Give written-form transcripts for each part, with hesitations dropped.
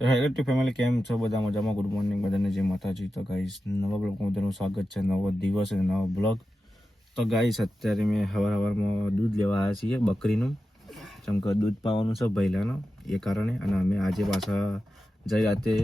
તો hello two family, કેમ છો બધા? મજામાં? ગુડ મોર્નિંગ બધાને, જય માતાજી. તો ગાઈસ, નવા બ્લોગમાં બધાનું સ્વાગત છે. નવો દિવસ અને નવો બ્લોગ. તો ગાઈસ, અત્યારે મેં સવારમાં દૂધ લેવા આવ્યા છીએ બકરીનું, જેમ કે દૂધ પાવાનું છે ભૈલાનો, એ કારણે. અને અમે આજે પાછા જઈ રાતે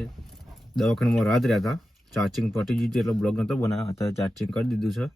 દવાખાનામાં રાત રહ્યા હતા. ચાર્જિંગ પટી ગયું એટલે બ્લોગ નહોતો બનાવ્યો, અત્યારે ચાર્જિંગ કરી દીધું છે.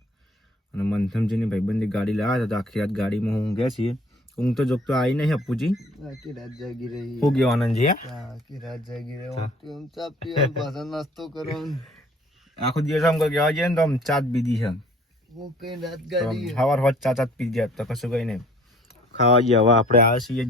અને મંથમજીની ભાઈબંધની ગાડી લાવ્યા હતા, તો આખી રાત ગાડીમાં હું ગયા છીએ. ઊંઘ તો જોગતો આવી નહીં અપ્પુજી, આખી રાત જાગી રહી. હું ગયો આનંદજી? આખી રાત જાગી રહ્યો. તું ચા પીવા પાછા નાસ્તો કરો. આખો દિવસ આમ કહેવા જઈએ ને તો આમ ચા જ પીધી છે. હું કઈ રાત ગાડી સવાર હોત ચા પી જાય તો કશું કઈ નહીં. ખાવા જઈએ હવે આપણે આવ્યા છીએ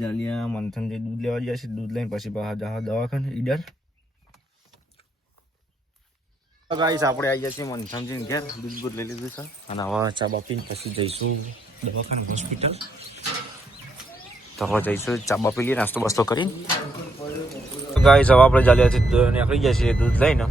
જાલિયા મંથન જે દૂધ લેવા જાય છે. દૂધ લઈને પછી બહાર જવા દવાખાને ઈડર. ગાઈસ, આપણે આવી ગયા છીએ મંથનજી ઘેર. દૂધ લઈ લીધું છે અને હવે ચા બા પીને પછી જઈશું દવાખાને હોસ્પિટલ. તો હવે જઈશું ચા બા પી લઈએ, નાસ્તો બાસ્તો કરીને. ગાઈસ, હવે આપણે જાલિયાથી નીકળી ગયા છીએ દૂધ લઈને.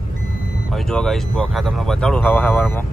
હવે જો ગાઈસ, પોખરા તમને બતાડું સવારમાં.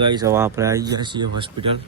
ગાઈસ, હવે આપણે આવી ગયા છીએ હોસ્પિટલ.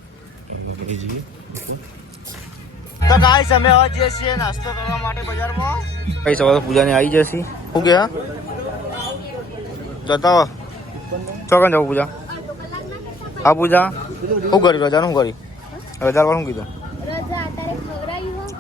તો ગાઈસ, અમે હવે જઈએ છીએ નાસ્તો કરવા માટે બજારમાં. ગાઈસ, હવે પૂજાને આવી જશે. શું ગયા જતા ચોકન જવું પૂજા? હા પૂજા, શું કર્યું? રજા શું કરી? રજા શું કીધું?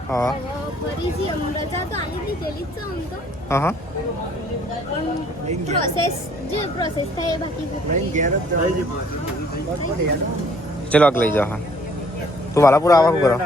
હા હા ચલો લઈ જા. હા, તું વાલાપુર આવા શું કરો?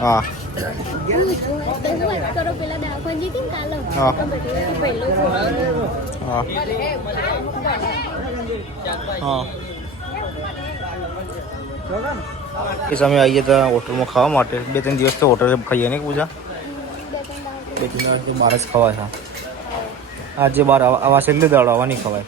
હા એ સમય આવીએ તો હોટલમાં ખાવા માટે. 2-3 દિવસ તો હોટલ ખાઈએ ને પૂજા? 2-3 દિવસ તો બહાર જ ખવાય છે. આજે બહાર આવા છે એટલે દાડો આવા નહીં ખવાય.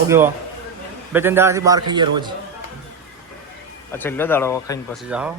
ઓકે, 2-3 દાડાથી બહાર ખાઈએ રોજ. આ છેલ્લો દાડો ખાઈને પછી જાઓ.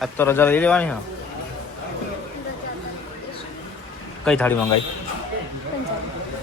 આજ તો રજા લઈ લેવાની. હા, કઈ થાળી મંગાવી?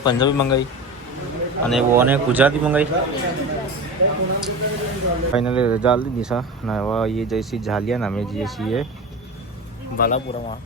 પંજાબી મંગાવી અને અને ગુજરાતી મંગાવી. ફાઇનલી રજા લીધી છે અને હવે એ જઈશી ઝાલિયા ને અમે જઈએ છીએ બાલાપુરામાં.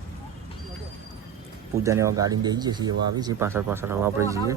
પૂજાને હવે ગાડી દઈ જઈએ છીએ. હવે આવી છીએ પાછળ હવે આપણે જઈએ.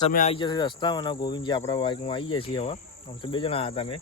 તમે આવી જશે રસ્તામાં અને ગોવિંદજી આપણા બાઇકમાં આવી જાય છીએ. હવે આમ તો 2 જણા હતા, અમે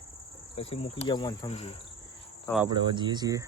પછી મૂકી જાવ મંથમજી. તો આપણે હવે જઈએ છીએ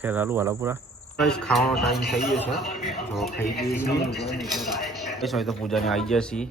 ખેરાલુ વાલાપુરા. ખાવાનો ટાઈમ થઈ ગયો છે તો ખાઈ જઈએ છીએ. હોય તો પૂજાને આવી જાય છીએ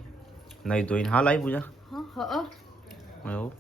નહીં ધોઈને. હાલ આવી પૂજા? એવું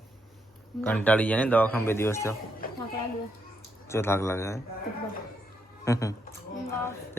કંટાળી જાય ને દવાખાને 2 દિવસ થયો. ચો થાક લાગે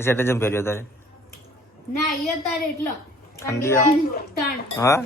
સેટે જેમ પહેર્યો તારે? ઠંડી હા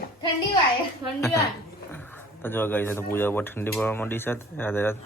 તો જો ગઈ છે તો પૂજા ઉપર ઠંડી પડવા માંડી છે. રાતે રાત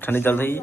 ઠંડી ચાલુ થઈ ગઈ.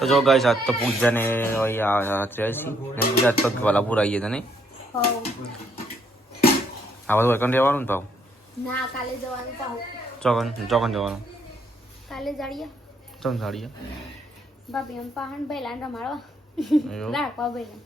તો જો ગાઈસ, આજ તો પૂજાને રાત્રે પૂજા તો વાલાપુર આવીએ તો નહીં આ બધું એકન રહેવાનું ને ભાવ? ના, કાલે જવાનું પાહુ. ચોકન જવાનું? કાલે જાડીએ. ચમ જાડીએ? ભાભી એમ પાહણ ભૈલાન રમાડવા. રાખવા ભૈલાન.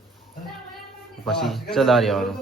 પછી ચદા રહેવાનું?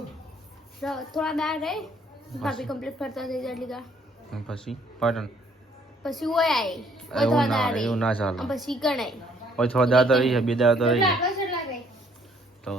થોડા દાળ રહે. ભાભી કમ્પ્લીટ ફરતા થઈ જાય એટલી દાળ. પછી પાટણ? પછી ઓય આય. એવું ના ચાલે. પછી ગણાય. ઓય થોડા દાળ તો રહી છે, 2 દાળ તો રહી તો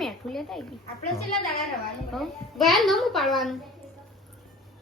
મેઠું લેતા આવી. આપણે છેલ્લા દાડા રહેવાનું. ગયા નમ પાડવાનું.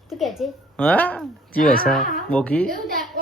તું કે છે? હા જી હસા બોકી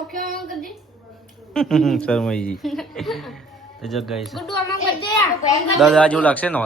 ઓકે ઓન કરી દે. શર્માઈજી તો જગ ગાઈસ ગુડુ આમાં કરી દે. દાદા જેવું લાગશે ને?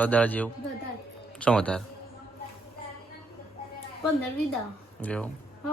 દાદા જેવું શું વધારે 15 વિદા જેવું? હો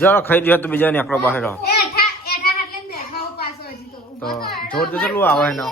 જરા ખાઈ લ્યો તો બીજા ને એકલો બહાર રહો એઠા એટલે ને ખાવ પાસો હજી તો જોર તો ચલું આવે ને.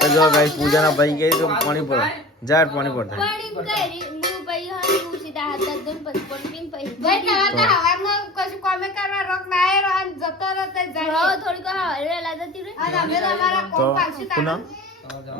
તો જો ગાઈસ, પૂજાના ભાઈ ગઈ તો પાણી પર જાર પાણી પર થાય. તો પુનઃ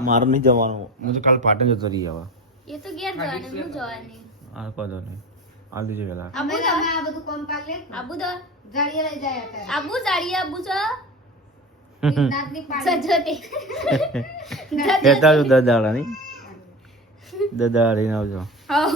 મારે નહીં જવાનું. હું તો કાલ પાટણ જતો રહી. હવે એ તો ઘેર જવાની હું જવાની આ કદો નહીં હાલ દીજે પેલા આબુ તો આ બધું કોમ પાક લે આબુ તો ગાડીએ લઈ જાય અત્યારે આબુ જાડીએ આબુ છો નાકની પાડી સજોતે કહેતા છું દદાડા નહીં દદાડી ના આવજો હા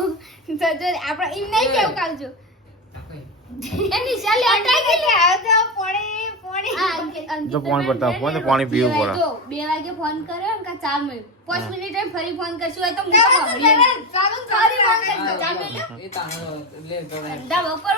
સજોતે આપણે એમ નહીં કેવું કાલજો એની ચાલે અટાઈ ગઈ આવે તો પોણી જો ફોન કરતા ફોન તો પાણી પીવું પડે જો 2 વાગે ફોન કર્યો ને કા 4 મિનિટ 5 મિનિટ ફરી ફોન કરશું હોય તો હું ચાલુ ફરી ફોન કરશું 4 મિનિટ એ તાણો લે તો દા બપોર